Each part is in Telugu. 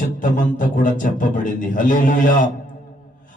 చిత్తమంతా కూడా చెప్పబడింది. హల్లెలూయా.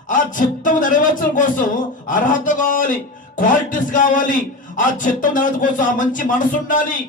ఆ చిత్తం నెరవేర్చడం కోసం అర్హత కావాలి, క్వాలిటీస్ కావాలి. ఆ చిత్తం నెరవేర్చడం కోసం ఆ మంచి మనసు ఉండాలి,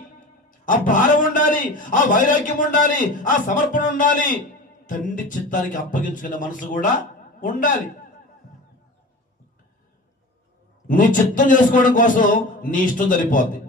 ఆ భారం ఉండాలి, ఆ వైరాగ్యం ఉండాలి, ఆ సమర్పణ ఉండాలి, తండ్రి చిత్తానికి అప్పగించుకునే మనసు కూడా ఉండాలి. నీ చిత్తం చేసుకోవడం కోసం నీ ఇష్టం సరిపోద్ది,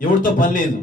ఎవరితో పని లేదు.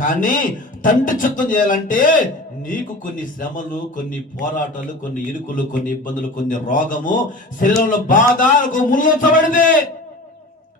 కానీ తండ్రి చిత్తం చేయాలంటే నీకు కొన్ని శ్రమలు, కొన్ని పోరాటాలు, కొన్ని ఇరుకులు, కొన్ని ఇబ్బందులు, కొన్ని రోగము, శరీరంలో బాధ ముళ్ళొచ్చబడింది.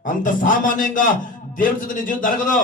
అంత సామాన్యంగా దేవుడి చిత్తం నిజం జరగదు.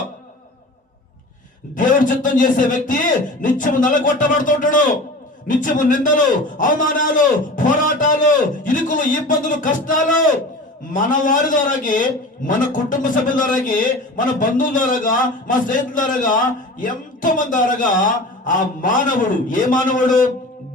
దేవుడి చిత్తం చేసే వ్యక్తి నిత్యము నలగొట్టబడుతుంటాడు. నిత్యము నిందలు, అవమానాలు, పోరాటాలు, ఇరుకులు, ఇబ్బందులు, కష్టాలు మన వారి ద్వారాకి, మన కుటుంబ సభ్యుల ద్వారాకి, మన బంధువుల ద్వారాగా, మన స్నేహితుల ద్వారాగా, ఎంతో మంది ద్వారాగా ఆ మానవుడు, ఏ మానవుడు?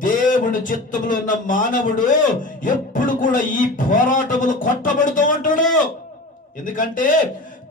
దేవుడి చిత్తంలో ఉన్న మానవుడు ఎప్పుడు కూడా ఈ పోరాటములు కొట్టబడుతూ ఉంటాడు. ఎందుకంటే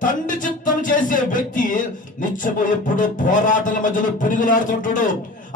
తండ్రి చిత్తం చేసే వ్యక్తి నిత్యము ఎప్పుడు పోరాటాల మధ్యలో పెరుగులాడుతుంటాడు.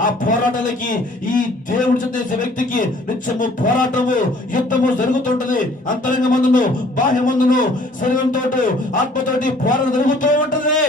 ఆ పోరాటాలకి, ఈ దేవుడి చిత్తం చేసే వ్యక్తికి నిత్యము పోరాటము, యుద్ధము జరుగుతుంటది. అంతరంగ మందును, బాహ్య మందును, శరీరంతో, ఆత్మతోటి పోరాటం జరుగుతూ ఉంటది.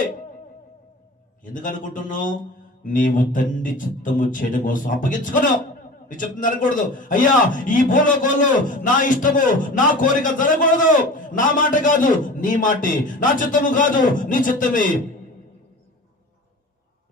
ఎందుకు అనుకుంటున్నావు? నీవు తండ్రి చిత్తము చేయడం కోసం అప్పగించుకున్నావు. నీ చిత్తం జరగకూడదు. అయ్యా, ఈ భూలోకంలో నా ఇష్టము, నా కోరిక జరగకూడదు. నా మాట కాదు నీ మాటే, నా చిత్తము కాదు నీ చిత్తమే.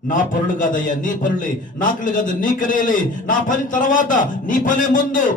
నా పనులు కాదయ్యా నీ పనులే, నాకులు కాదు నీ క్రియలే, నా పని తర్వాత నీ పని ముందు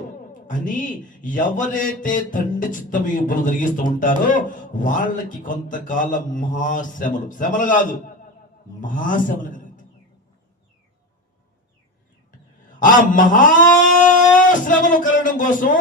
అని ఎవరైతే తండ్రి చిత్తం ఈ పనులు జరిగిస్తూ ఉంటారో వాళ్ళకి కొంతకాలం మహాశ్రమలు, శ్రమలు కాదు మహాశ్రమలు కలుగుతాయి. ఆ మహాశ్రమలు కలగడం కోసం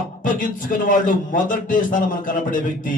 అప్పగించుకుని వాళ్ళు మొదటి స్థానం మనకు కనబడే వ్యక్తి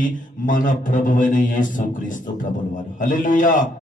మన ప్రభువైన యేసుక్రీస్తు ప్రభువు వారు. హల్లెలూయా.